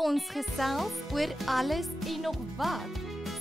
Ons gesels oor alles en nog wat,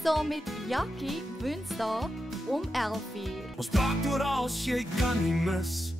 saam met Jakkie Woensdae om 11:00. Ons praat oor als jy kan nie mis.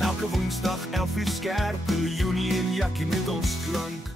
Elke Woensdag 11:00 skerp, Leonie en Jakkie met ons klank.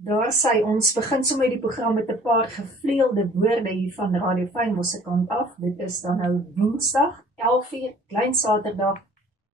Daar sê ons begin sommer die program met 'n paar gevleelde woorde hier van Radio Fynbos se kant af. Dit is dan nou Woensdag 11:00, klein Saterdag,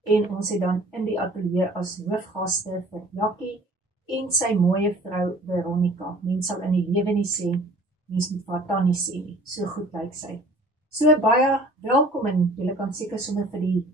en ons het dan in die ateljee as hoofgaste vir Jakkie en sy mooie vrou Veronica. Mens sal in die lewe nie sê, mens moet vir Tannie sê nie. So goed lyk sy. So baie welkom, en julle kan seker sommer vir die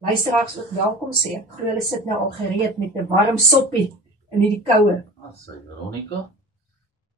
luisteraars ook welkom sê. Ek glo hulle sit nou al gereed met 'n warm soppie in hierdie koue. Sy Veronica.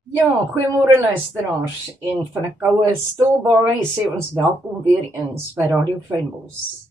Ja, goeiemôre luisteraars, en van 'n koue Stilbaai sê ons welkom weer eens by Radio Fynbos.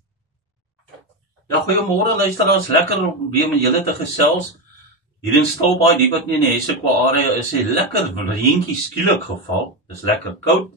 Ja, goeiemôre luisteraars, lekker om weer met julle te gesels. Hier in Stilbaai, die wat nie in die Hessequa area is, het lekker reentjie skielik geval. Dis lekker koud.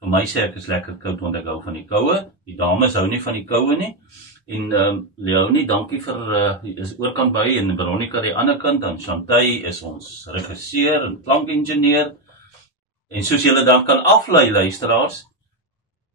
Vir my sê ek is lekker koud want ek hou van die koue. Die dames hou nie van die koue nie. En Leonie, dankie vir is oorkant by, en Veronica die ander kant, en Chantay is ons regisseur en klankingenieur. En soos julle dan kan aflei luisteraars,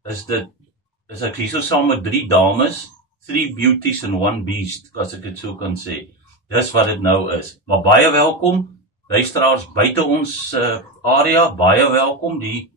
is ek hierso saam met 3 dames, 3 beauties and 1 beast, as ek dit so kan sê. Dis wat dit nou is. Maar baie welkom, luisteraars buite ons area, baie welkom. Die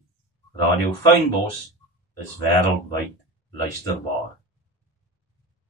Radio Fynbos is wêreldwyd luisterbaar.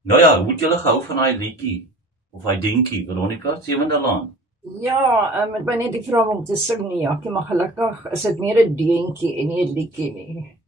Nou ja, hoe het julle gehou van daai liedjie, of daai dinkie, Veronica, Sewende Laan? Ja, met my net die vraag om te sing nie, Jakkie, maar gelukkig is dit meer 'n deentjie en nie 'n liedjie nie.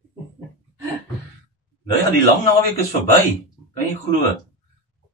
Nou ja, die lang naweek is verby, kan jy glo.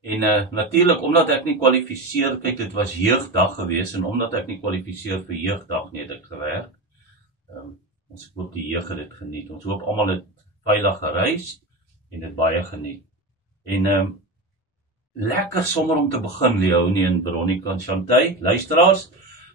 En natuurlik, omdat ek nie kwalifiseer, kyk, dit was jeugdag gewees, en omdat ek nie kwalifiseer vir jeugdag nie, het ek gewerk. Ons hoop die jeug het dit geniet. Ons hoop almal het veilig gereis en dit baie geniet. En lekker sommer om te begin, Leonie en Veronica en Chantay, luisteraars,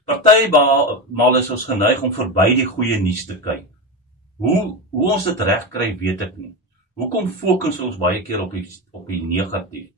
partymal is ons geneig om verby die goeie nuus te kyk. Hoe ons dit reg kry, weet ek nie. Hoekom fokus ons baie keer op die negatief?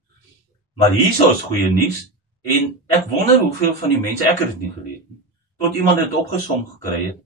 Maar hier is ons goeie nuus, en ek wonder hoeveel van die mense, ek het dit nie geweet nie, tot iemand dit opgesom gekry het,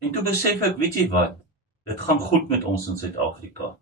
en toe besef ek, weet jy wat, dit gaan goed met ons in Suid-Afrika.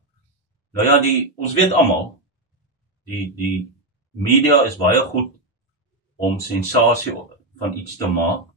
Nou ja, ons weet almal, die media is baie goed om sensasie van iets te maak,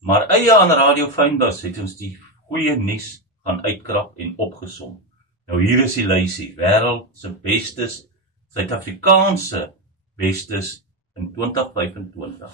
maar eie aan Radio Fynbos het ons die goeie nuus gaan uitkrap en opgesom. Nou hier is die lysie, wêreld se bestes, Suid-Afrikaanse bestes in 2025.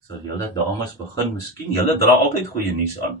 Sal julle dames begin, miskien, julle dra altyd goeie nuus aan.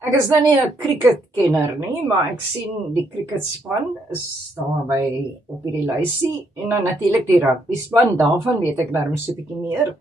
Ek is nou nie 'n cricketkenner nie, maar ek sien die cricketspan is daar by op hierdie lysie, en dan natuurlik die rugbyspan, daarvan weet ek daarom so 'n bietjie meer.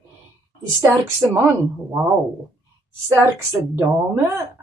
Die sterkste man, wow, sterkste dame,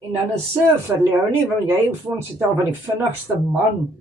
en dan 'n surfer, Leonie, wil jy vir ons vertel van die vinnigste man?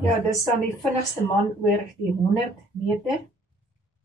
Ja, dis dan die vinnigste man oor die 100 meter,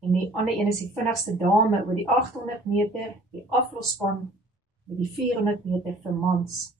en die ander een is die vinnigste dame oor die 800 meter, die aflosspan met die 400 meter vir mans.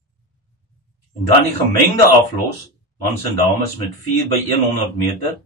En dan die gemengde aflos, mans en dames met 4 by 100 meter,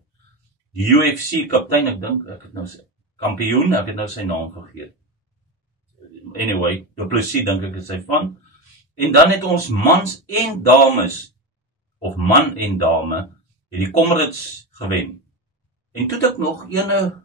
die UFC kaptein, ek dink, kampioen, ek het nou sy naam vergeet. Anyway, Du Plessis dink ek is sy van. En dan het ons mans en dames, of man en dame, het die Comrades gewen. En toe het ek nog ene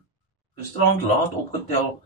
gisterand laat opgetel,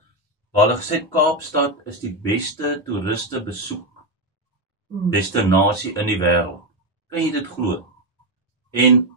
waar hulle gesê Kaapstad is die beste toeriste besoek destinasie in die wêreld. Kan jy dit glo? En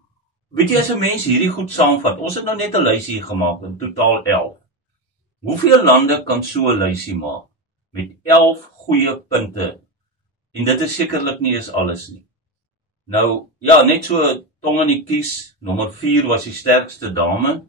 weet jy, as 'n mens hierdie goed saamvat, ons het nou net 'n lysie gemaak, in totaal 11. Hoeveel lande kan so 'n lysie maak met 11 goeie punte? En dit is sekerlik nie eens alles nie. Nou, ja, net so tong in die kies, nommer 4 was die sterkste dame.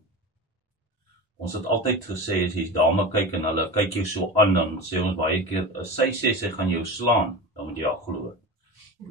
Ons het altyd gesê, as jy dame kyk en hulle kyk jou so aan, dan sê ons baie keer, as sy sê sy gaan jou slaan, dan moet jy haar glo.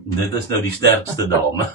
Dit is nou die sterkste dame.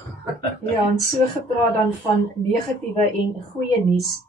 Ja, en so gepraat dan van negatiewe en goeie nuus,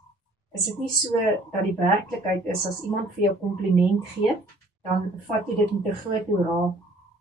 is dit nie so dat die werklikheid is, as iemand vir jou kompliment gee, dan vat jy dit met 'n groot hoera.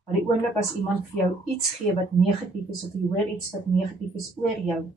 Maar die oomblik as iemand vir jou iets gee wat negatief is, of jy hoor iets wat negatief is oor jou,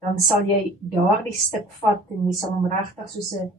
dan sal jy daardie stuk vat en jy sal hom regtig soos 'n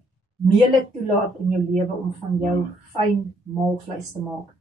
meele toelaat in jou lewe om van jou fyn maalvleis te maak.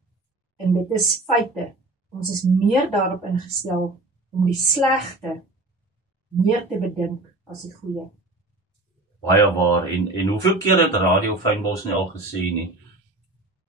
En dit is feite. Ons is meer daarop ingestel om die slegte meer te bedink as die goeie. Baie waar, en hoeveel keer het Radio Fynbos nie al gesê nie,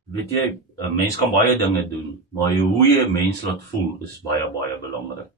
weet jy, 'n mens kan baie dinge doen, maar hoe jy 'n mens laat voel is baie, baie belangrik.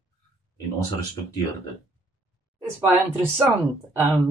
En ons respekteer dit. Dit is baie interessant.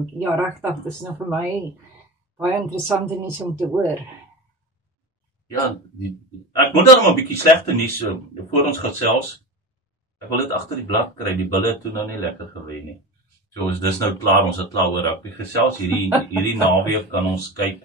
Ja, regtig, dit is nou vir my baie interessant en nuus om te hoor. Ja, ek moet daarom 'n bietjie slegte nuus voor ons gesels. Ek wil dit agter die blad kry, die bulle het toe nou nie lekker gewen nie. So dis nou klaar, ons het klaar oor rugby gesels. Hierdie naweek kan ons kyk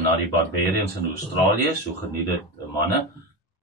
na die Barbarians in Australië, so geniet dit manne.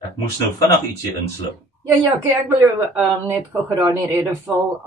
Ek moes nou vinnig ietsie inslip. Ja, okay, ek wil jou net gou gedaan die rede val.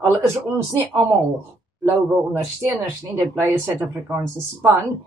Al is ons nie almal Blauwe ondersteuners nie, dit bly 'n Suid-Afrikaanse span.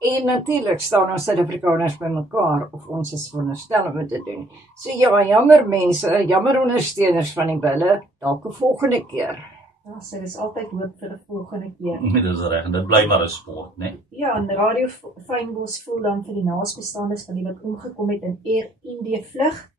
En natuurlik staan ons Suid-Afrikaners by mekaar, of ons is veronderstel om dit te doen. So ja, jammer mense, jammer ondersteuners van die bulle, dalk 'n volgende keer. Ja, so dis altyd hoop vir 'n volgende keer. Dis reg, en dit bly maar 'n sport, né? Ja, en Radio Fynbos voel dan vir die naasbestaandes van die wat omgekom het in Air India vlug.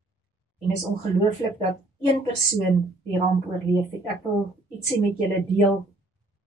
En is ongelooflik dat een persoon die ramp oorleef het. Ek wil ietsie met julle deel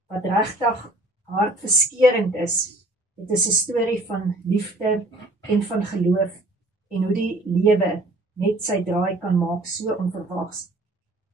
wat regtig hartverskeurend is. Dit is 'n storie van liefde en van geloof en hoe die lewe net sy draai kan maak so onverwags.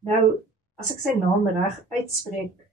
Nou, as ek sy naam reg uitspreek,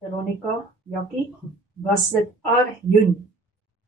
Veronica, Jackie, was dit Arjun.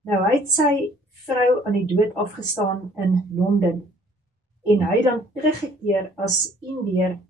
Nou, hy het sy vrou aan die dood afgestaan in Londen en hy dan teruggekeer as Indiër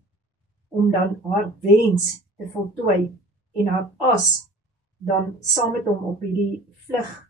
om dan haar wens te voltooi en haar as dan saam met hom op hierdie vlug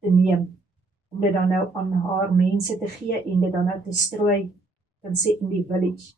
te neem, om dit dan nou aan haar mense te gee en dit dan nou te strooi, kan sê in die village.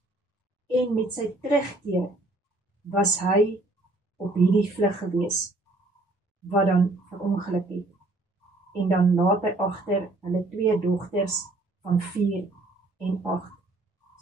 En met sy terugkeer was hy op hierdie vlug gewees, wat dan verongeluk het. En dan laat hy agter hulle 2 dogters van 4 en 8.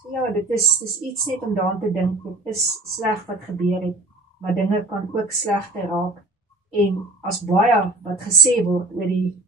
So ja, dit is iets net om daaraan te dink, dit is sleg wat gebeur het, maar dinge kan ook slegter raak. En as baie wat gesê word oor die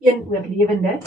een oorlewende,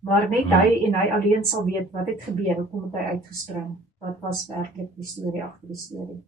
maar net hy en hy alleen sal weet wat het gebeur, hoekom het hy uitgespring, wat was werklik die storie agter die storie.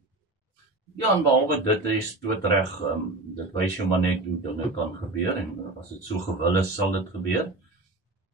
Ja, en behalwe dit is doodreg, dit wys jou maar net hoe dinge kan gebeur, en as dit so gewil is, sal dit gebeur.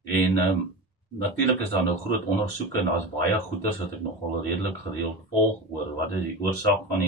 En natuurlik is daar nou groot ondersoeke, en daar's baie goeders wat ek nogal redelik gereeld volg, oor wat is die oorsaak van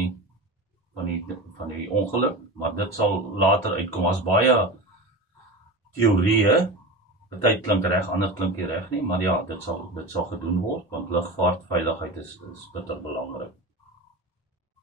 die ongeluk, maar dit sal later uitkom. As baie teorieë, party klink reg, ander klink nie reg nie, maar ja, dit sal gedoen word, want lugvaartveiligheid is bitter belangrik.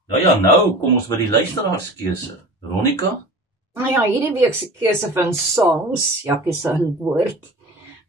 Nou kom ons by die luisteraarskeuse. Veronica? Nou ja, hierdie week se keuse van songs, Jackie se woord,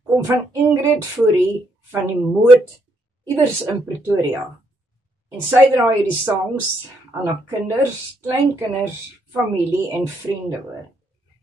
kom van Ingrid Fourie van die Moot iewers in Pretoria. En sy dra hierdie songs aan haar kinders, kleinkinders, familie en vriende oor.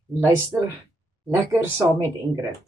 Luister lekker saam met Ingrid.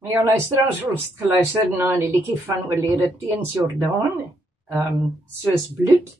Nou ja, luisteraars, ons het geluister na die liedjie van oorlede Teens Jordaan, soos bloed.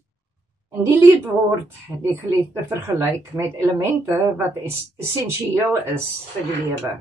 En die lied word die geliefde vergelyk met elemente wat essensieel is vir die lewe.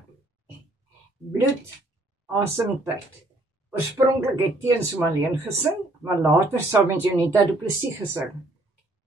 Bloed, asemtyd. Oorspronklik het Teens hom alleen gesing, maar later saam met Jonita Du Plessis gesing.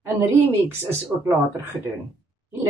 'n remix is ook later gedoen. Die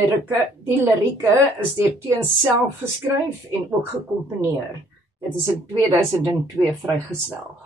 lirieke is deur Teens self geskryf en ook gekomponeer. Dit is in 2002 vrygestel.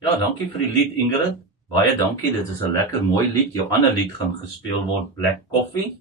Ja, dankie vir die lied, Ingrid. Baie dankie, dit is 'n lekker mooi lied. Jou ander lied gaan gespeel word, Black Coffee,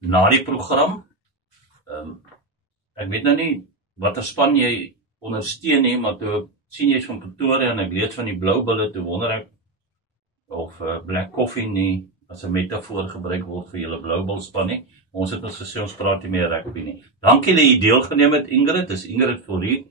na die program. Ek weet nou nie watter span jy ondersteun nie, maar toe sien jy van Pretoria en ek lees van die Blou Bulle, toe wonder ek of Black Coffee nie as 'n metafoor gebruik word vir julle Blou Bull span nie. Ons het ons gesê ons praat nie meer rugby nie. Dankie dat jy deelgeneem het, Ingrid. Dis Ingrid Fourie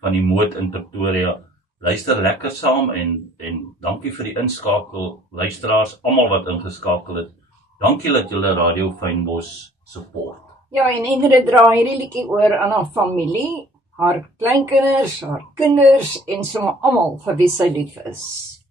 van die Moot in Pretoria. Luister lekker saam en dankie vir die inskakel, luisteraars, almal wat ingeskakel het. Dankie dat julle Radio Fynbos support. Ja, en Ingrid dra hierdie liedjie oor aan haar familie, haar kleinkinders, haar kinders en sommer almal vir wie sy lief is.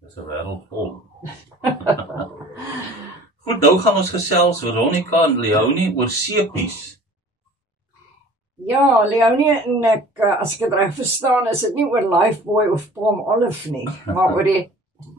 Dis 'n wêreld vol. Goed, nou gaan ons gesels, Veronica en Leonie, oor sepies. Ja, Leonie en ek, as ek het reg verstaan, is dit nie oor Lifebuoy of Palmolive nie, maar oor die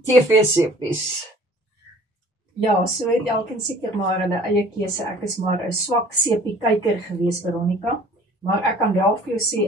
TV-sepies. Ja, so het elkeen seker maar hulle eie keuse. Ek is maar 'n swak sepie-kyker gewees, Veronica. Maar ek kan wel vir jou sê,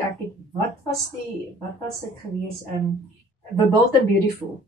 wat was dit gewees in The Bold and Beautiful?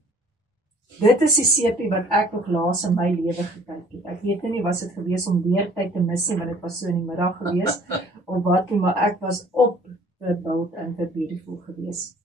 Dit is die sepie wat ek nog laas in my lewe gekyk het. Ek weet nie, was dit gewees om leertyd te mis nie, want dit was so in die middag gewees, of wat nie, maar ek was op The Bold and the Beautiful gewees.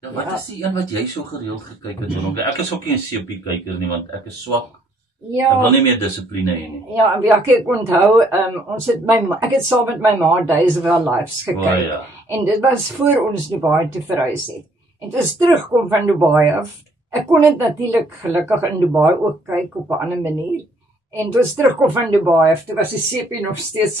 Ja, wat is die een wat jy so gereeld gekyk het, Veronica? Ek is ook nie 'n sepie-kyker nie, want ek is swak. Ja. Ek wil nie meer dissipline hê nie. Ja, en ek onthou, ek het saam met my ma Days of Our Lives gekyk. Ja. En dit was voor ons Dubai te verhuis het. En toe ons terugkom van Dubai af, ek kon dit natuurlik gelukkig in Dubai ook kyk op 'n ander manier. En toe ons terugkom van Dubai af, toe was die sepie nog steeds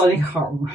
aan die gang.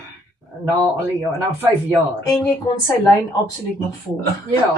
Na al die jaar, na 5 jaar. En jy kon sy lyn absoluut nog volg. Ja.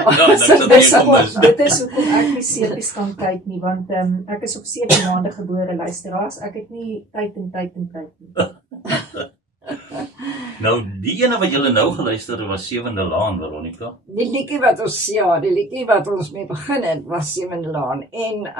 Dit is hoekom ek nie sepies kan kyk nie, want ek is op 7 maande gebore, luisteraars. Ek het nie tyd nie. Nou, die ene wat julle nou geluister het, was Sewende Laan, Veronica. Die liedjie wat ons mee begin het, was Sewende Laan. En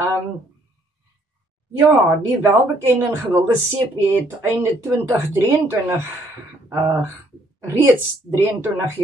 ja, die welbekende en gewilde sepie het einde 2023 reeds 23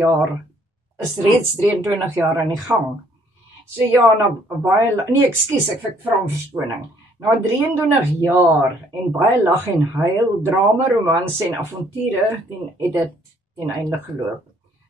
jaar aan die gang. So ja, ek vra om verskoning. Na 23 jaar en baie lag en huil, drama, romans en avonture, het dit ten einde geloop.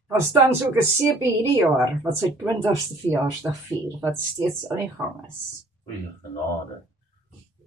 Daar staan ook 'n sepie hierdie jaar, wat sy 20ste verjaarsdag vier, wat steeds aan die gang is. Goeie genade.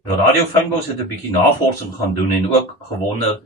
Nou, Radio Fynbos het 'n bietjie navorsing gaan doen en ook gewonder,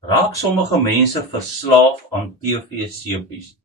raak sommige mense verslaaf aan TV-sepies?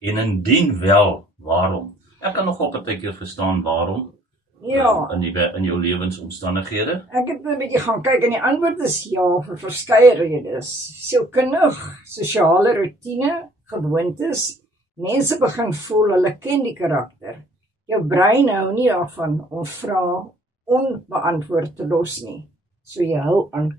En indien wel, waarom? Ek kan nog op 'n tydjie verstaan waarom. Ja. In jou lewensomstandighede. Ek het 'n bietjie gaan kyk en die antwoord is ja, vir verskeie redes. Sielkundig, sosiale rotine, gewoontes. Mense begin voel hulle ken die karakter. Jou brein hou nie daarvan om vrae onbeantwoord te los nie. So jy hou aan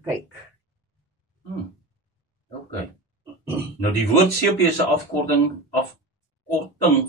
kyk. Okay. Nou die woord sepie is 'n afkorting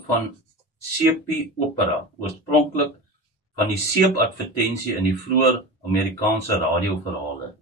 van sepie opera, oorspronklik van die seepadvertensie in die vroeë Amerikaanse radioverhale.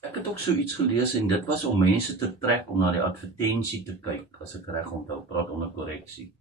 Ek het ook so iets gelees en dit was om mense te trek om na die advertensie te kyk, as ek reg onthou, praat onder korreksie.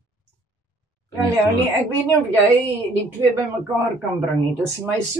Ja, Leonie, ek weet nie of jy die twee bymekaar kan bring nie. Dit is my so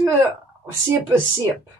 seep is seep.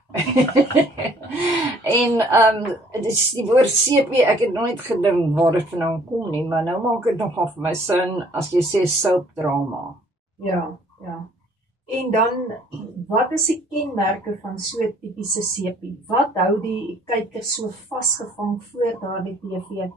En dis die woord sepie, ek het nooit gedink waar dit vandaan kom nie, maar nou maak dit nogal vir my sin as jy sê soap drama. Ja. En dan, wat is die kenmerke van so 'n tipiese sepie? Wat hou die kyker so vasgevang voor daardie TV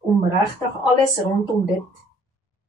om regtig alles rondom dit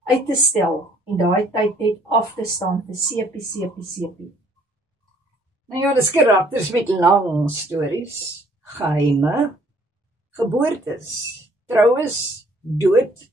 uit te stel en daai tyd net af te staan vir sepie? Nou ja, dis karakters met lang stories, geheime, geboortes, troues, dood,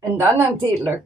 en dan natuurlik,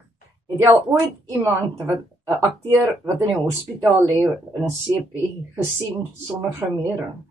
het jy al ooit iemand, 'n akteur wat in die hospitaal lê in 'n sepie, gesien sonder grimering?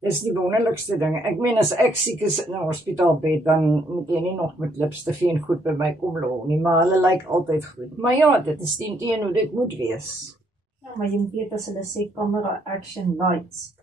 Dis die wonderlikste ding. Ek meen, as ek siek is in 'n hospitaalbed, dan moet jy nie nog met lipstif en goed by my kom lol nie, maar hulle lyk altyd goed. Maar ja, dit is teen hoe dit moet wees. Ja, maar jy weet as hulle sê camera action lights,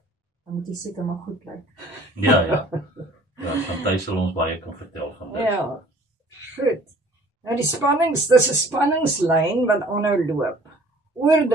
dan moet jy seker maar goed lyk. Ja, Chanty sal ons baie kan vertel van dit. Ja, goed. Nou dis 'n spanningslyn wat aanhou loop. Oor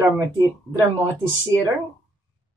dramatisering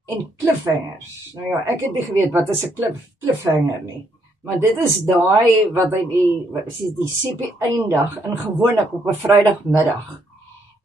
en cliffhangers. Nou ja, ek het nie geweet wat is 'n cliffhanger nie. Maar dit is daai wat hy die sepie eindig in gewoonlik op 'n Vrydagmiddag.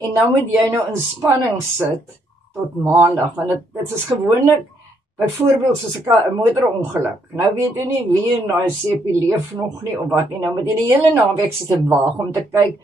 En nou moet jy nou in spanning sit tot Maandag, want dit is gewoonlik, byvoorbeeld soos 'n motorongeluk. Nou weet jy nie wie in daai sepie leef nog nie of wat nie. Nou moet jy die hele naweek sit en wag om te kyk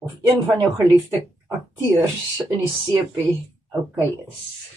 of een van jou geliefde akteurs in die sepie okay is.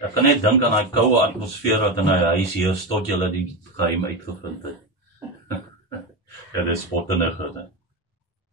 Ek kan net dink aan daai koue atmosfeer wat in hy huis heers tot julle die geheim uitgevind het. Ja, dit is spottenig.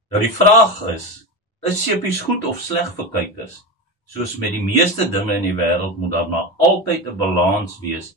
Nou die vraag is sepies goed of sleg vir kykers? soos met die meeste dinge in die wêreld moet daar maar altyd 'n balans wees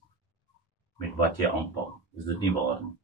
met wat jy aanpak. Is dit nie waar nie?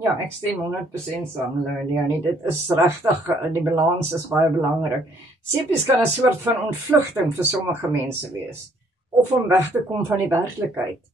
Ja, ek stem 100% saam, Leonie. Dit is regtig, die balans is baie belangrik. Sepies kan 'n soort van ontvlugting vir sommige mense wees, of om weg te kom van die werklikheid.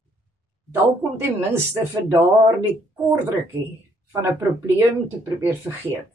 Dalk om ten minste vir daardie kortrukkie van 'n probleem te probeer vergeet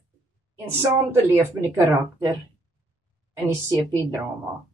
en saam te leef met die karakter in die sepie-drama.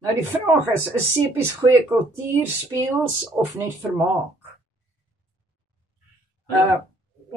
Nou die vraag is sepies goeie kultuurspeels of net vermaak?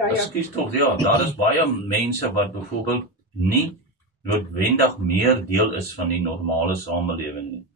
Ekskuus tog, ja, daar is baie mense wat byvoorbeeld nie noodwendig meer deel is van die normale samelewing nie,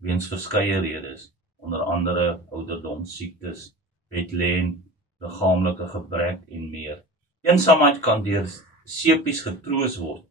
weens verskeie redes, onder andere ouderdom, siektes, bedlêen, liggaamlike gebrek en meer. Eensaamheid kan deur sepies getroos word,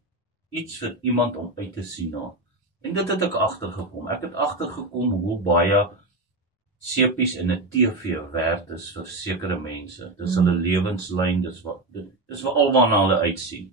iets vir iemand om uit te sien na. En dit het ek agtergekom. Ek het agtergekom hoe baie sepies in 'n TV werd is vir sekere mense. Dis hulle lewenslyn, dis wat alwaarna hulle uitsien.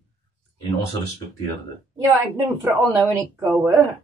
En ons respekteer dit. Ja, ek dink veral nou in die koue,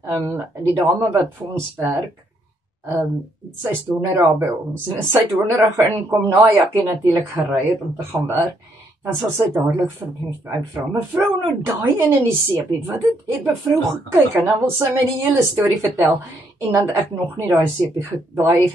die dame wat vir ons werk, sy is donderdag by ons, en sy het donderdag inkom na Jakkie natuurlik gery het om te gaan werk, dan sal sy dadelik vir my vra, mevrou, nou daai een in die sepie, wat het mevrou gekyk, en dan wil sy my die hele storie vertel, en dan ek nog nie daai sepie, daai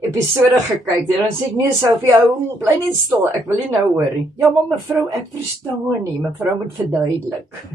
episode gekyk, en dan sê ek, nee Sophie, hou, bly net stil, ek wil nie nou hoor nie. Ja, maar mevrou, ek verstaan nie, mevrou moet verduidelik.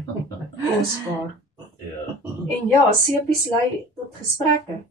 Kosbaar. Ja. En ja, sepies lei tot gesprekke.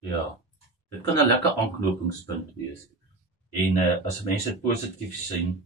Ja, dit kan 'n lekker aanknopingspunt wees. En as mense dit positief sien,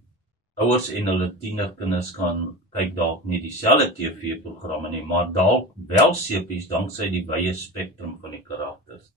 ouers en hulle tienerkinders kan kyk dalk nie dieselfde TV-programme nie, maar dalk wel sepies danksy die wye spektrum van die karakters.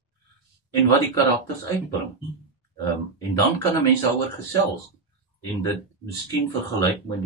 En wat die karakters uitbring. En dan kan 'n mens daaroor gesels en dit miskien vergelyk met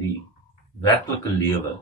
die werklike lewe.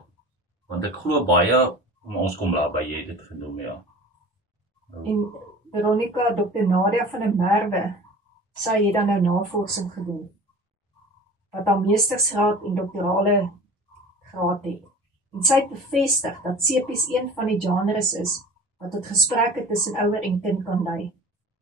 Want ek glo baie, ons kom daarby, jy het dit genoem, ja. En Veronica, Dr. Nadia van der Merwe, sy het dan nou navorsing gedoen, wat haar meestersgraad en doktorale graad het. En sy het bevestig dat sepies een van die genres is, wat tot gesprekke tussen ouer en kind kan lei.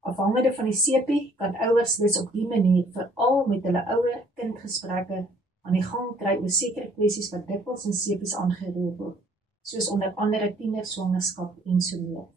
Afhangende van die sepie, kan ouers dus op die manier veral met hulle ouer-kind gesprekke aan die gang kry oor sekere kwessies wat dikwels in sepies aangeroer word, soos onder andere tienerswangerskap en so meer.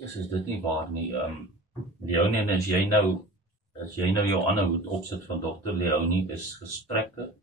Is dit nie waar nie? Leonie, en as jy nou jou ander hoed opsit van Dr. Leonie, is gesprekke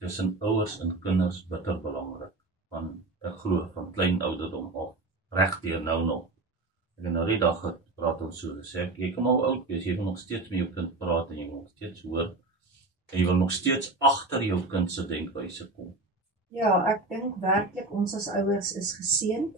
tussen ouers en kinders bitter belangrik. Van, ek glo, van klein ouderdom af, reg deur nou nog. Ek het nou die dag gepraat ons so, sê ek, jy kan al oud wees, jy wil nog steeds met jou kind praat, en jy wil nog steeds hoor, en jy wil nog steeds agter jou kind se denkwyse kom. Ja, ek dink werklik ons as ouers is geseënd,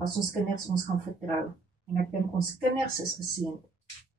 as ons kinders ons gaan vertrou. En ek dink ons kinders is geseënd,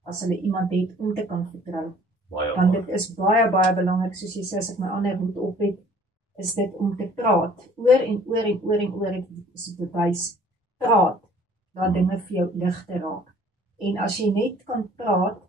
as hulle iemand het om te kan vertrou. Want dit is baie, baie belangrik, soos jy sê, as ek my ander hoed op het, is dit om te praat, oor en oor en oor en oor, is dit bewys, praat, dat dinge vir jou lig te raak. En as jy net kan praat,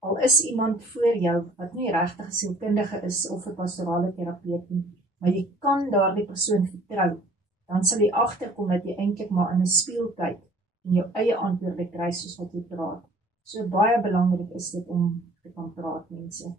al is iemand voor jou, wat nie regtig 'n sielkundige is, of 'n pastorale terapeut nie, maar jy kan daardie persoon vertrou, dan sal jy agterkom dat jy eintlik maar in 'n spieël kyk, en jou eie antwoorde kry soos wat jy praat. So baie belangrik is dit om te kan praat, mense.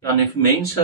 Ja, en vir mense,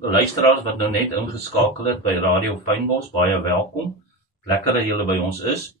luisteraars wat nou net ingeskakel het by Radio Fynbos, baie welkom. Lekker dat julle by ons is.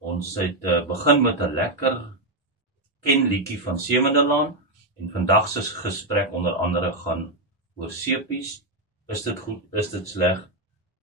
Ons het begin met 'n lekker kenliedjie van Sewende Laan, en vandag se gesprek onder andere gaan oor sepies. Is dit goed, is dit sleg?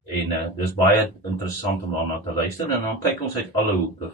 En dis baie interessant om daarna te luister, en dan kyk ons uit alle hoeke.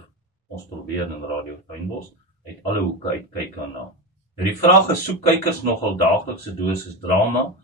Ons probeer in Radio Fynbos uit alle hoeke uitkyk daarna. Nou die vraag is, soek kykers nogal daaglikse dosis drama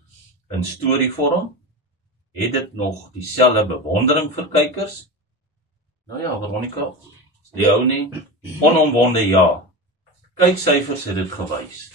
in storievorm? Het dit nog dieselfde bewondering vir kykers? Nou ja, Veronica, Leonie, onomwonde ja. Kyksyfers het dit gewys.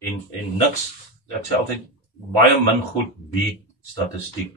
En niks, ek sê altyd, baie min goed bied statistiek.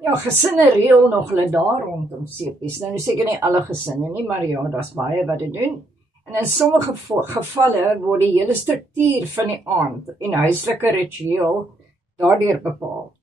Ja, gesinne reël nog hulle daar rondom sepies. Nou seker nie alle gesinne nie, maar ja, daar's baie wat dit doen. En in sommige gevalle word die hele struktuur van die aand en huislike ritueel daardeur bepaal.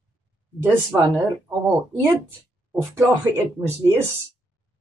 Dis wanneer almal eet of klaar geëet moes wees.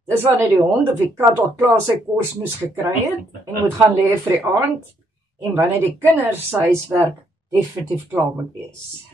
Dis wanneer die hond of die kat al klaar sy kos moes gekry het en moet gaan lê vir die aand en wanneer die kinders sy huiswerk definitief klaar moet wees.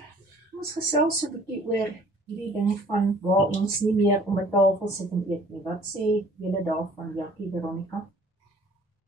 Ons gesels so 'n bietjie oor hierdie ding van waar ons nie meer om 'n tafel sit en eet nie. Wat sê julle daarvan, Jackie, Veronica?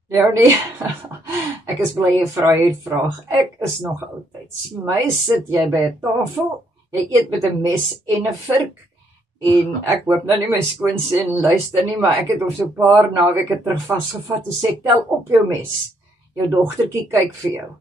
Leonie, ek is bly jy vra hierdie vraag. Ek is nog altyd. My sit jy by 'n tafel, jy eet met 'n mes en 'n vurk. En ek hoop nou nie my skoonseun luister nie, maar ek het hom so 'n paar naweke terug vasgevat en sê ek tel op jou mes. Jou dogtertjie kyk vir jou.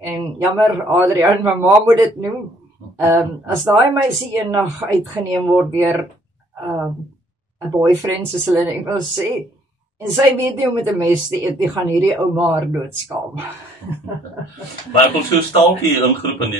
En jammer Adrian, my ma moet dit noem. As daai meisie eendag uitgeneem word deur 'n boyfriend soos hulle in Engels sê, en sy weet nie hoe met 'n mes te eet, die gaan hierdie ou maar doodskaam. Maar ek wil so staaltjie inglip en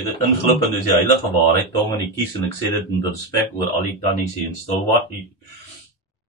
dis die heilige waarheid, tong in die kies, en ek sê dit met respek oor al die tannies hier in Stilwat.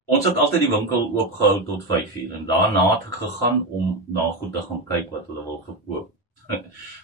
Ons het altyd die winkel oopgehou tot 5:00 en daarna het ek gegaan om na goed te gaan kyk wat hulle wil verkoop.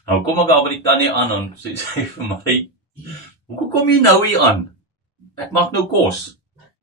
Nou kom ek daar by die tannie aan en sê sy vir my, "Hoekom kom jy nou hier aan? Ek maak nou kos."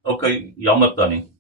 Okay, jammer tannie.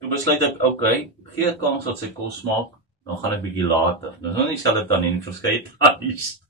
Toe besluit ek, okay, gee 'n kans dat sy kos maak, dan gaan ek bietjie later. Dis nou nie dieselfde tannie nie, verskeie tannies.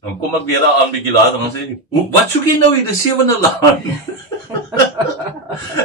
Dan kom ek weer daar aan bietjie later en dan sê sy, "Wat soek jy nou hier, die 7de laan?"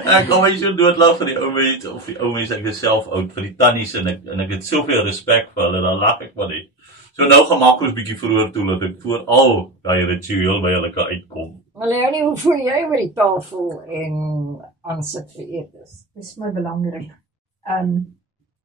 Ek kom my so doodlag vir die ou mense, of die ou mense, ek is self oud, vir die tannies, en ek het soveel respek vir hulle, dan lag ek maar net. So nou gemaak ons bietjie vroeër toe, dat ek voor al daai ritueel by hulle kan uitkom. Maar Leonie, hoe voel jy oor die tafel en aansit vir etes? Dis my belangrik.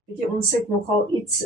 Weet jy, ons het nogal iets,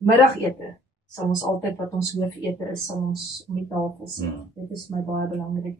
middagete, sal ons altyd wat ons hoofete is, sal ons om die tafel sit. Dit is my baie belangrik.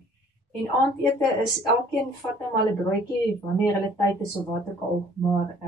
En aandete is, elkeen vat nou maar 'n broodjie, wanneer hulle tyd is of wat ook al, maar,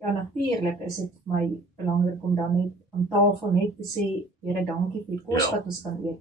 ja, natuurlik is dit my belangrik om dan net aan tafel net te sê, Here, dankie vir die kos wat ons kan eet,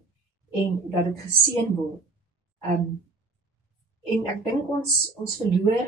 en dat dit geseën word. En ek dink ons verloor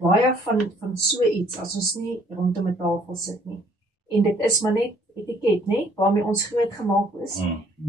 baie van so iets, as ons nie rondom 'n tafel sit nie. En dit is maar net etiket, né, waarmee ons groot gemaak is.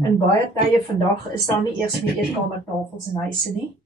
In baie tye vandag is daar nie eers meer eetkamertafels in huise nie.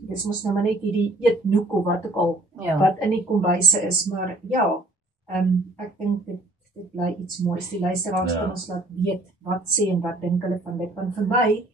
Dis mos nou maar net hierdie eetnoek of wat ook al, wat in die kombuise is, maar ja, ek dink dit bly iets moois. Die luisteraars kan ons laat weet wat sê en wat dink hulle van dit, want vir my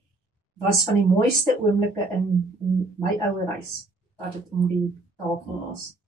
was van die mooiste oomblikke in my ouerhuis, wat dit om die tafel was.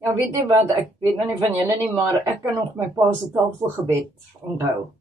Ja, weet jy wat, ek weet nou nie van julle nie, maar ek kan nog my pa se tafelgebed onthou.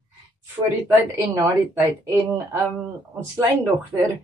Voor die tyd en na die tyd. En ons kleindogter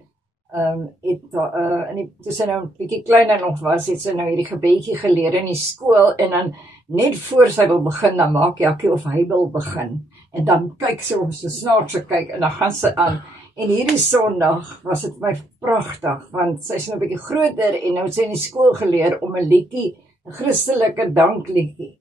toe sy nou 'n bietjie kleiner nog was, het sy nou hierdie gebedjie geleer in die skool, en dan net voor sy wil begin, dan maak Jackie of hy wil begin. En dan kyk sy om so snaakse kyk, en dan gaan sy aan. En hierdie Sondag was dit my pragtig, want sy is nou 'n bietjie groter, en nou het sy in die skool geleer om 'n liedjie, 'n Christelike dankliedjie,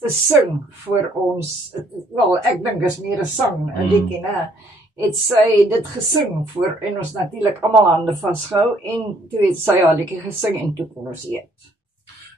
te sing vir ons. Wel, ek dink is meer 'n sang, 'n liedjie, né? Het sy dit gesing voor, en ons natuurlik almal hande vasgehou, en toe het sy haar liedjie gesing, en toe kon ons eet.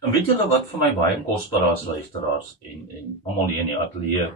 En weet julle wat vir my baie kosbaar is, luisteraars, en almal hier in die ateljee,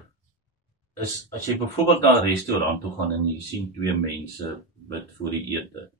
is, as jy byvoorbeeld na 'n restaurant toe gaan, en jy sien twee mense bid voor die ete,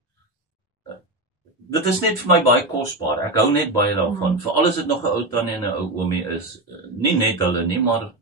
dit is net vir my baie kosbaar, ek hou net baie daarvan, veral as dit nog 'n ou tannie en 'n ou oomie is, nie net hulle nie, maar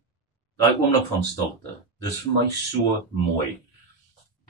daai oomblik van stilte, dis vir my so mooi.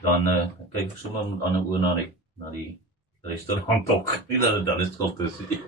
Dan kyk ek sommer met ander oë na die restaurant ook, nie dat dit dan is stilte is nie.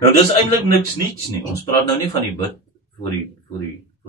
Nou dis eintlik niks niets nie, ons praat nou nie van die bid voor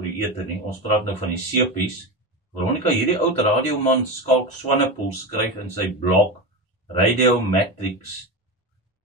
die ete nie, ons praat nou van die sepies. Veronica, hierdie oud radioman Skalk Swanepoel skryf in sy blog Radio Matrix,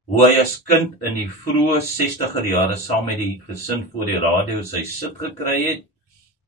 hoe hy as kind in die vroeë 60er jare saam met die gesin voor die radio sy sit gekry het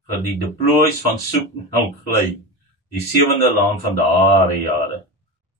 vir die deploys van Soek na Vlei, die 7de laan van daardie jare.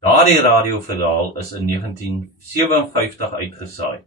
Daardie radioverhaal is in 1957 uitgesaai.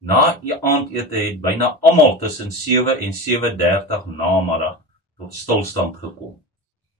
Na die aandete het byna almal tussen 7 en 7:30 namiddag tot stilstand gekom.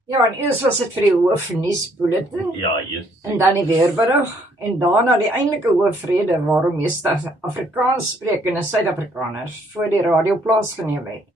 Ja, en eers was dit vir die hoofnuusbulletin, Ja, yes. en dan die weerberig, en daarna die eintlike hoofrede waarom meeste Afrikaans sprekende Suid-Afrikaners voor die radio plaasgeneem het.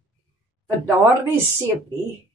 Vir daardie sepie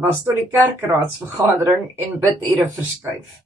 was tot die kerkraadsvergadering en bidure verskuif.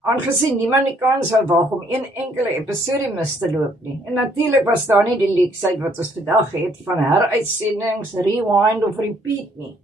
Aangesien niemand die kans sou waag om een enkele episode mis te loop nie. En natuurlik was daar nie die leksheid wat ons vandag het van heruitsendings, rewind of repeat nie.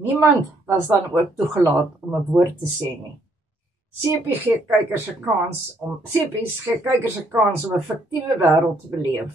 Niemand was dan ook toegelaat om 'n woord te sê nie. CP gee kykers 'n kans om 'n fiktiewe wêreld te beleef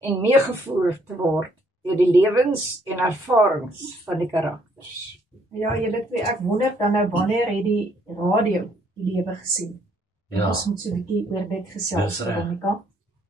en meegevoer te word deur die lewens en ervarings van die karakters. Ja, julle twee, ek wonder dan nou wanneer het die radio die lewe gesien? Ja. Ons moet so 'n bietjie oor dit gesels, Dis reg. Veronica.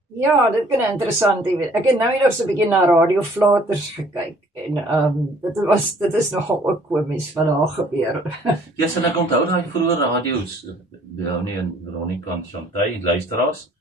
Ja, dit kan interessant wees. Ek het nou net so 'n bietjie na Radio Flaters gekyk en dit is nogal ook komies wat daar gebeur. Ja, en ek onthou daai vroeë radio's, Leonie en Veronica en Chantay, luisteraars,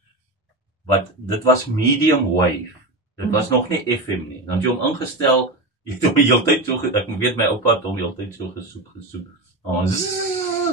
wat dit was medium wave. Dit was nog nie FM nie. Dan het jy hom ingestel, jy het hom die hele tyd so, ek weet my oupa het hom die hele tyd so gesoek.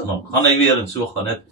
Dan gaan hy weer en so gaan dit.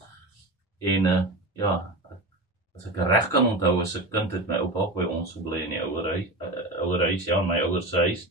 En ja, as ek reg kan onthou, as 'n kind het my oupa ook by ons gebly in die ouer huis, ja, in my ouers huis.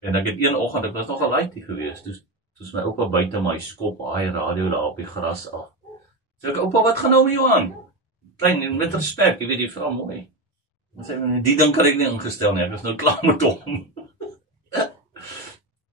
En ek het een oggend, ek was nogal laatie geweest, toe my oupa buite my skop, hy radio daar op die gras af. So ek, oupa, wat gaan nou met jou aan? Klein, met respek, jy weet, die vrou mooi. Dan sê hy, die ding kan ek nie ingestel nie, ek is nou klaar met hom.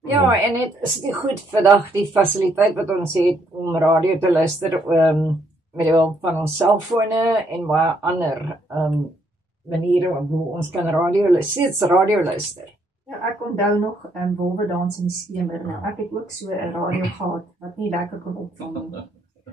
Ja, en dit is nie goed vandag die fasiliteit wat ons het om radio te luister met die hulp van ons selfone en baie ander maniere hoe ons kan steeds radio luister. Ja, ek onthou nog Wolwedans in die skemer. Nou, ek het ook so 'n radio gehad wat nie lekker kon opvang nie.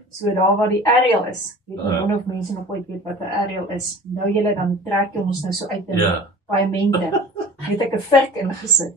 So daar waar die aerial is, weet nie wonder of mense nog ooit weet wat 'n aerial is. Nou julle dan trek jy ons nou so uit in paemente. Het ek 'n virk ingesit.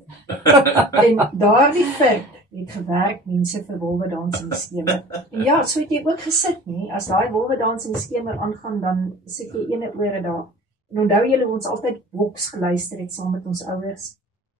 En daardie virk het gewerk mense vir Wolwedans in die skemer. En ja, so het jy ook gesit nie. As daai Wolwedans in die skemer aangaan, dan sit jy ene ore daar. En onthou julle hoe ons altyd boks geluister het saam met ons ouers.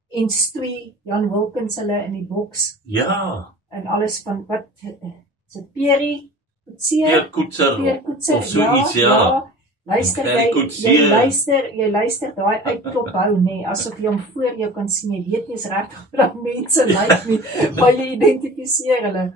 En Stoei, Jan Wilkins hulle in die boks. Ja. En alles van wat is dit Peer Koetser of so iets, ja. Luister, jy luister daai uitklop hou, nee, asof jy hom voor jou kan sien, jy weet nie is regtig wat mense lyk nie, maar jy identifiseer hulle.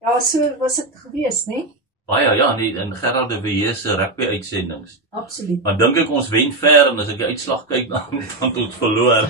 Ja, so was dit gewees, nee? Baie, ja, in Gerard de Villiers se rugby uitsendings. Absoluut. Maar dink ek ons wen ver, en as ek die uitslag kyk, dan het ons verloor.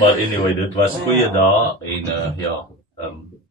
Maar anyway, dit was goeie dae, en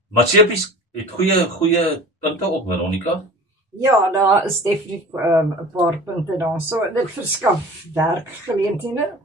maar Sepies het goeie punte op, Veronica. Ja, daar is definitief 'n paar punte daar. So dit verskaf werkgeleenthede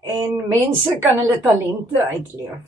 en mense kan hulle talente uitleef.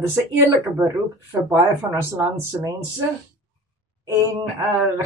Dis 'n eerlike beroep vir baie van ons land se mense. En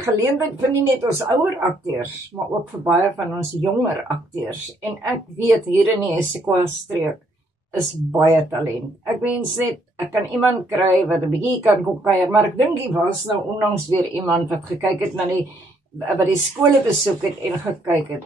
geleentheid vir nie net ons ouer akteurs, maar ook vir baie van ons jonger akteurs. En ek weet hier in die Issaquah streek is baie talent. Ek wens net ek kan iemand kry wat 'n bietjie kan kom kuier, maar ek dink die was nou onlangs weer iemand wat gekyk het na wat die skole besoek het en gekyk het.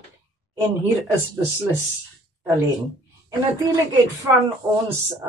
En hier is beslis talent. En natuurlik het van ons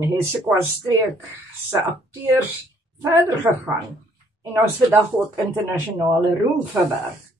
Issaquah streek se akteurs verder gegaan en ons vandag ook internasionale roem verwerf.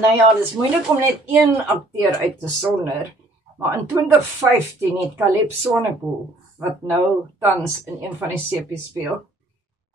Nou ja, dit is moeilik om net een akteur uit te sonder, maar in 2015 het Caleb Swanepoel, wat nou tans in een van die sepies speel,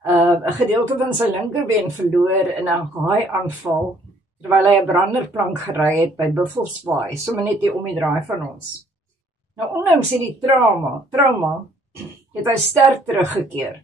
'n gedeelte van sy linkerbeen verloor in 'n haai-aanval terwyl hy 'n branderplank gery het by Buffels Bay, sommer net hier om die draai van ons. Nou ondanks hierdie trauma het hy sterk teruggekeer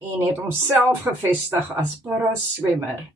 en het homself gevestig as paraswemmer,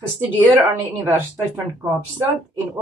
gestudeer aan die Universiteit van Kaapstad en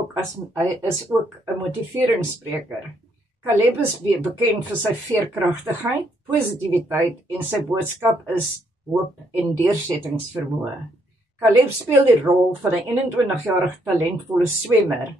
hy is ook 'n motiveringsspreker. Caleb is bekend vir sy veerkragtigheid, positiwiteit en sy boodskap is hoop en deursettingsvermoë. Caleb speel die rol van 'n 21-jarige talentvolle swemmer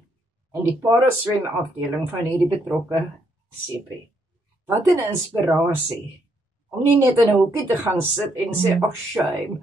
in die paraswem afdeling van hierdie betrokke sepie. Wat 'n inspirasie om nie net in 'n hoekie te gaan sit en sê, "Ag, shame,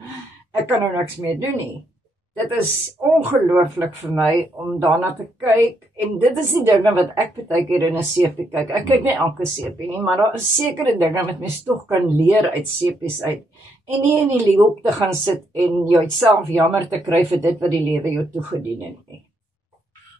ek kan nou niks meer doen nie." Dit is ongelooflik vir my om daarna te kyk, en dit is die dinge wat ek baie keer in 'n sepie kyk. Ek kyk nie elke sepie nie, maar daar is sekere dinge wat mens tog kan leer uit sepies uit, en nie in die hoek te gaan sit en jouself jammer te kry vir dit wat die lewe jou toegedien het nie.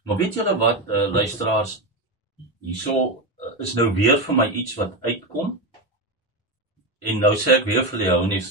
Maar weet julle wat, luisteraars, hierso is nou weer vir my iets wat uitkom, en nou sê ek weer vir Leonie,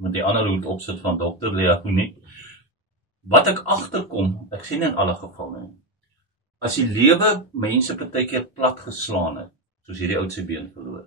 met die ander hoed opsit van Dr. Leo nie. Wat ek agterkom, ek sien in alle gevalle nie. As die lewe mense partykeer plat geslaan het, soos hierdie oud se been verloor,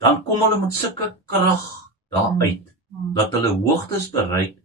dan kom hulle met sulke krag daaruit, dat hulle hoogtes bereik,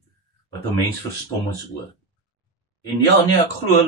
wat 'n mens verstom is oor. En ja, nee, ek glo,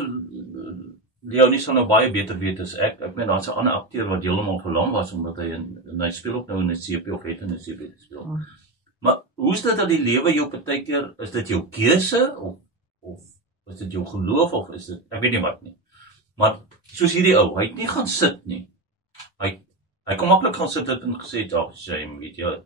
Leonie sal nou baie beter weet as ek. Ek meen, daar's 'n ander akteur wat heeltemal verlam was, omdat hy speel ook nou in 'n CP of het in 'n CP gespeel. Maar hoe is dit dat die lewe jou partykeer, is dit jou keuse, of is dit jou geloof, of is dit, ek weet nie wat nie. Maar soos hierdie ou, hy het nie gaan sit nie. Hy kon maklik gaan sit en gesê, shame, weet jy.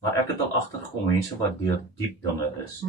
Maar ek het al agtergekom, mense wat deur diep dinge is,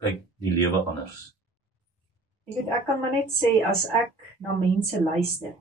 kyk die lewe anders. Ek weet, ek kan maar net sê, as ek na mense luister,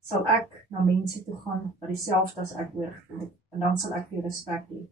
sal ek na mense toe gaan wat dieselfde as ek oorgevoel het, en dan sal ek weer respek hê.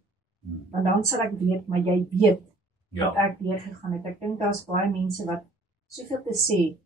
Want dan sal ek weet, maar jy weet wat ek deurgegaan het. Ek dink daar's baie mense wat soveel te sê,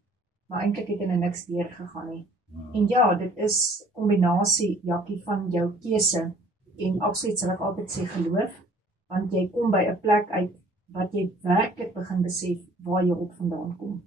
maar eintlik het hulle niks deurgegaan nie. En ja, dit is kombinasie, Jakkie, van jou keuse, en absoluut sal ek altyd sê geloof, want jy kom by 'n plek uit, wat jy werklik begin besef, waar jy op vandaan kom.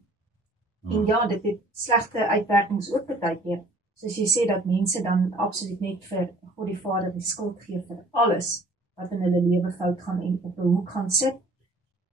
En ja, dit het slegte uitwerkings ook partykeer, soos jy sê, dat mense dan absoluut net vir God die Vader die skuld gee vir alles, wat in hulle lewe fout gaan, en op 'n hoek gaan sit.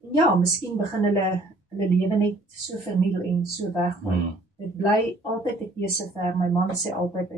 En ja, miskien begin hulle lewe net so verniel en so weggooi. Dit bly altyd 'n keuse vir my man sê altyd,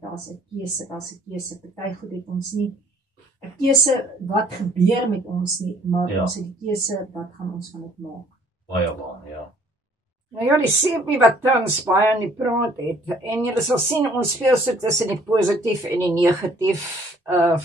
daar's 'n keuse, party goed het ons nie 'n keuse wat gebeur met ons nie, maar ons het die keuse wat gaan ons van dit maak. Baie waar, ja. Nou ja, die CP wat tans baie aan die praat het, en julle sal sien, ons speel so tussen die positief en die negatief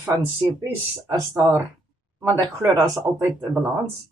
van CP's, as daar, want ek glo daar's altyd 'n balans.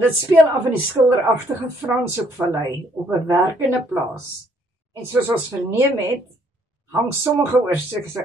Dit speel af in die skilderagtige Franshoekvallei op 'n werkende plaas. En soos ons verneem het, hang sommige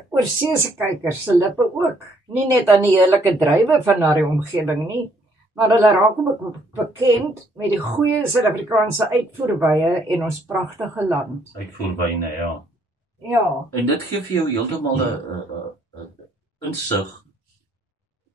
oorseese kykers se lippe ook, nie net aan die heerlike druiwe van daardie omgewing nie, maar hulle raak ook bekend met die goeie Suid-Afrikaanse uitvoerwye en ons pragtige land. Uitvoerwyne, ja. Ja. En dit gee vir jou heeltemal 'n insig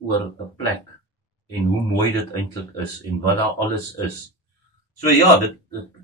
oor 'n plek, en hoe mooi dit eintlik is, en wat daar alles is. So ja, dit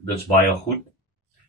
is baie goed.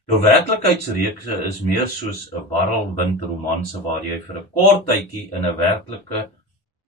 Jou werklikheidsreekse is meer soos 'n warrelwindromanse, waar jy vir 'n kort tydjie in 'n werklike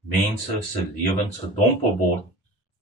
mense se lewens gedompel word,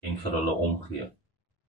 en vir hulle omgee.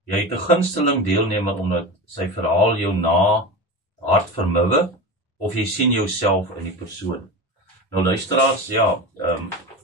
Jy het 'n gunsteling deelnemer, omdat sy verhaal jou na hart vermouwe, of jy sien jouself in die persoon. Nou luisteraars, ja,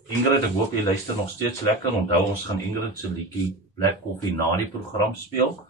Ingrid, ek hoop jy luister nog steeds lekker. Onthou, ons gaan Ingrid se liedjie Black Coffee na die program speel.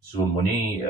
So moenie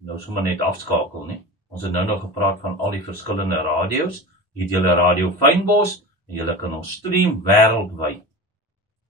nou sommer net afskakel nie. Ons het nou nog gepraat van al die verskillende radio's. Hier het julle Radio Fynbos, en julle kan ons stream wêreldwyd.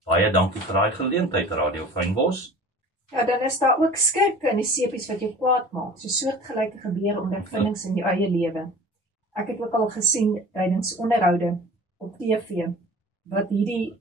Baie dankie vir daai geleentheid, Radio Fynbos. Ja, dan is daar ook skurke in die CP's wat jou kwaad maak, so soortgelyke gebeure ondervindings in jou eie lewe. Ek het ook al gesien tydens onderhoude op TV, wat hierdie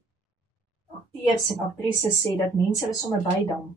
akteurs en aktrises sê, dat mense hulle sommer bydam.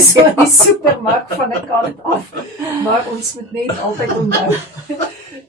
So in die supermark van 'n kant af, maar ons moet net altyd onthou,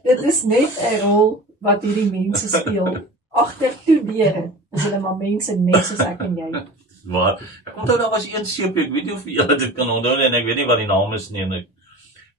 dit is net 'n rol wat hierdie mense speel. Agter toe deure is hulle maar mense net soos ek en jy. Maar ek onthou daar was een CP, ek weet nie of julle dit kan onthou nie, en ek weet nie wat die naam is nie, en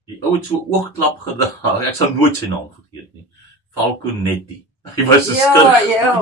die ou het so oogklap gedra, ek sal nooit sy naam vergeet nie, Falconetti. Hy was 'n skurk. Ja.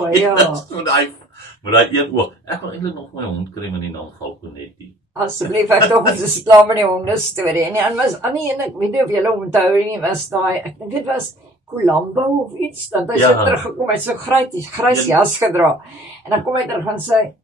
Met daai een oog. Ek wil eintlik nog my hond kry met die naam Falconetti. Asseblief, ek dink ons is klaar met die honde storie. En dan was Annie en ek weet nie of julle onthou nie, was daai, ek dink dit was Colombo of iets, dat hy so teruggekom het, so grys jas gedra. En dan kom hy terug en sê,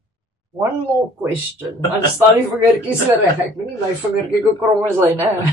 one more question. Dan staan die vingertjies so reg. Ek weet nie my vingertjie hoe krom is hy, né?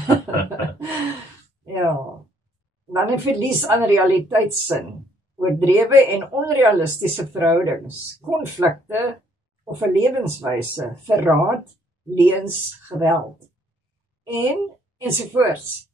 Ja. Dan 'n verlies aan realiteitssin, oordrewe en onrealistiese verhoudings, konflikte of 'n lewenswyse, verraad, leuns, geweld ensovoorts,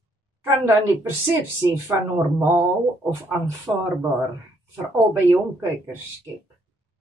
kan dan die persepsie van normaal of aanvaarbaar, veral by jong kykers skep.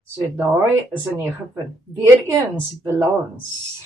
So daai is 'n negatiewe. Weereens balans.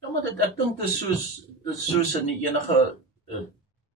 Ja, maar ek dink dit is soos in die enige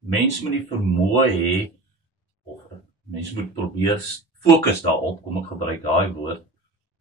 mens moet die vermoë hê, of mens moet probeer fokus daarop, kom ek gebruik daai woord.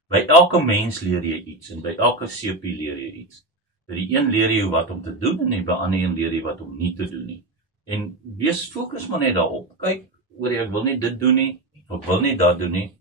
By elke mens leer jy iets en by elke CP leer jy iets. By die een leer jy wat om te doen en by ander een leer jy wat om nie te doen nie. En wees fokus maar net daarop. Kyk, ek wil nie dit doen nie, ek wil nie dat doen nie.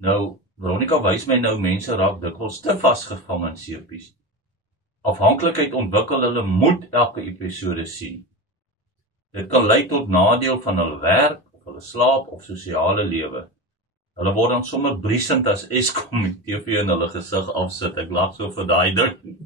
Nou, Veronica wys my nou mense raak dikwels te vasgevang in CP's. Afhanklikheid ontwikkel, hulle moet elke episode sien. Dit kan lei tot nadeel van hulle werk, of hulle slaap, of sosiale lewe. Hulle word dan sommer briesend as Eskom met TV in hulle gesig afsit. Ek lag so vir daai ding.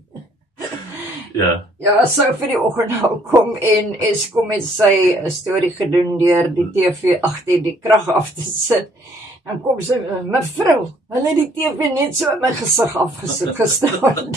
Ja. Ja, so vir die oggend nou kom en Eskom het sy storie gedoen deur die TV agter die krag af te sit. Dan kom sy, mevrou, hulle het die TV net so in my gesig afgesit gestaan.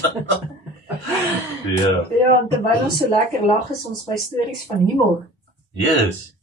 Ja. Ja, en terwyl ons so lekker lag is ons by stories van humor. Yes.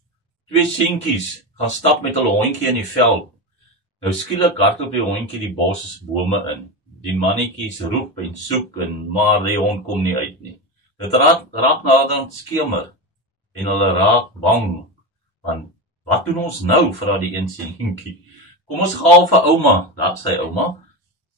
2 seentjies gaan stap met hulle hondjie in die veld. Nou skielik hardloop die hondjie die bosbome in. Die mannetjies roep en soek maar die hond kom nie uit nie. Dit raak naderhand skemer en hulle raak bang. Want wat doen ons nou, vra die een seentjie. Kom ons gaan vir ouma, laat sy ouma.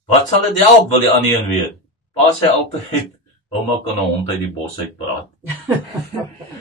Wat sal dit help, wil die ander een weet. Pa sê altyd, ouma kan 'n hond uit die bos uit praat.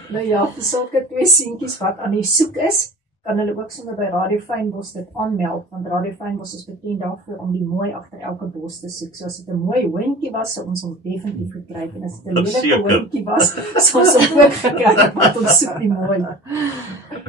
Nou ja, vir sulke 2 seentjies wat aan die soek is, kan hulle ook sommer by Radio Fynbos dit aanmeld, want Radio Fynbos is bekend daarvoor om die mooi agter elke bos te soek. So as dit 'n mooi hondjie was, sou ons hom definitief gekry het, en as dit 'n lelike hondjie was, sou ons hom ook gekry het, want ons soek die mooi.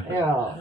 Ja.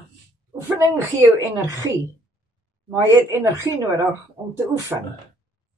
Oefening gee jou energie, maar jy het energie nodig om te oefen.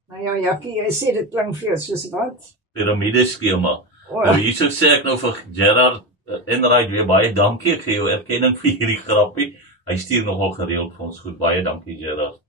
Nou ja, Jackie, jy sê dit klink vir jou soos wat? Piramideskema. Nou hierso sê ek nou vir Gerard Enright weer baie dankie, ek gee jou erkenning vir hierdie grappie. Hy stuur nogal gereeld vir ons goed, baie dankie Gerard.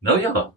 Nou ja,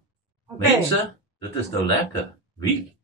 mense, dit is nou lekker. Wie?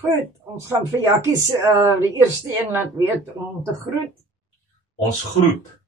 Goed, ons gaan vir Jackie die eerste een laat weet om te groet. Ons groet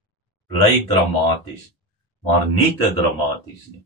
bly dramaties, maar nie te dramaties nie.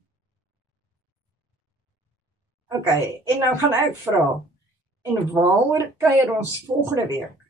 Okay, en dan gaan ek vra, en waaroor kuier ons volgende week?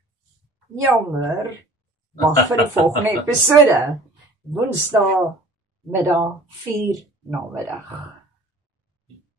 Jammer, wag vir die volgende episode. Woensdag middag 4 namiddag.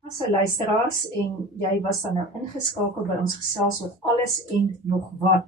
As luisteraars, en jy was dan nou ingeskakel by ons gesels oor alles en nog wat,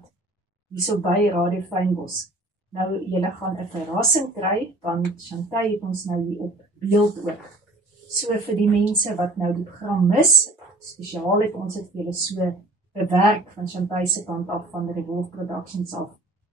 hierso by Radio Fynbos. Nou, julle gaan 'n verrassing kry, want Chantay het ons nou hier op beeld ook. So vir die mense wat nou die program mis, spesiaal het ons dit vir julle so bewerk van Chantay se kant af, van Revolve Productions af,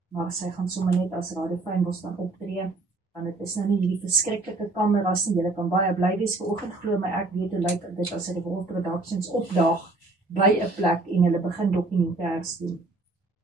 maar sy gaan sommer net as Radio Fynbos dan optree, want dit is nou nie hierdie verskriklike kameras nie, julle kan baie bly wees vanoggend, glo my, ek weet hoe lyk dit as Revolve Productions opdaag by 'n plek en hulle begin dokumentêrs doen.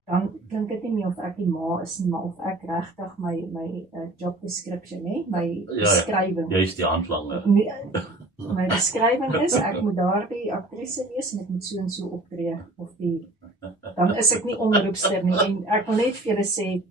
Dan klink dit nie meer of ek die ma is nie, maar of ek regtig my job description, my beskrywing. Jy is die handlanger. My beskrywing is, ek moet daardie aktrise wees en ek moet so en so optree, dan is ek nie omroepster nie, en ek wil net vir julle sê,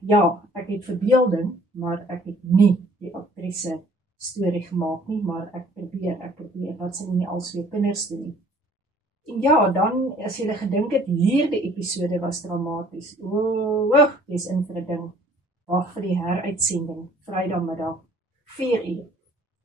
ja, ek het verbeelding, maar ek het nie die aktrise storie gemaak nie, maar ek probeer, wat sy nie al so kinders doen nie. En ja, dan, as julle gedink het, hierdie episode was dramaties, dis in vir 'n ding, wag vir die heruitsending, Vrydagmiddag, 4 uur,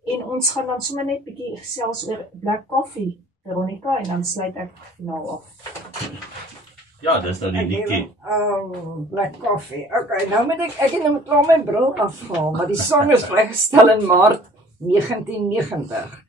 en ons gaan dan sommer net bietjie gesels oor Black Coffee, Veronica, en dan sluit ek finaal af. Ja, dis nou die liedjie. Black Coffee, okay, nou moet ek het nou klaar my bril afgehaal, maar die song is vrygestel in Maart 1990,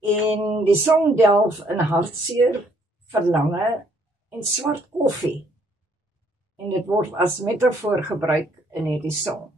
en die song delf in hartseer, verlange en swart koffie, en dit word as metafoor gebruik in hierdie song.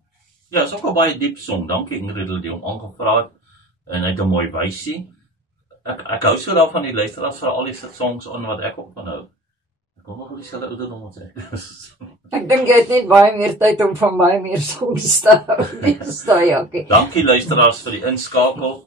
Ja, is ook 'n baie diep song, dankie Ingrid dat jy hom aangevra het, en hy het 'n mooi wysie. Ek hou so daarvan die luisteraars vir al die songs aan wat ek ook van hou. Ek kom nog dieselfde ouderdom ons sê. Ek dink jy het net baie meer tyd om van baie meer songs te hou. Okay. Dankie luisteraars vir die inskakel.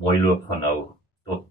Mooi loop van nou tot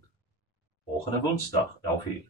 volgende Woensdag 11:00.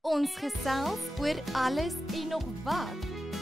Ons gesels oor alles en nog wat,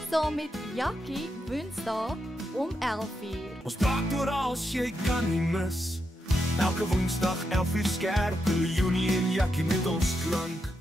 saam met Jackie Woensdag om 11:00. Ons praat oor als jy kan nie mis. Elke Woensdag 11:00 skerp, Junie en Jackie met ons klank.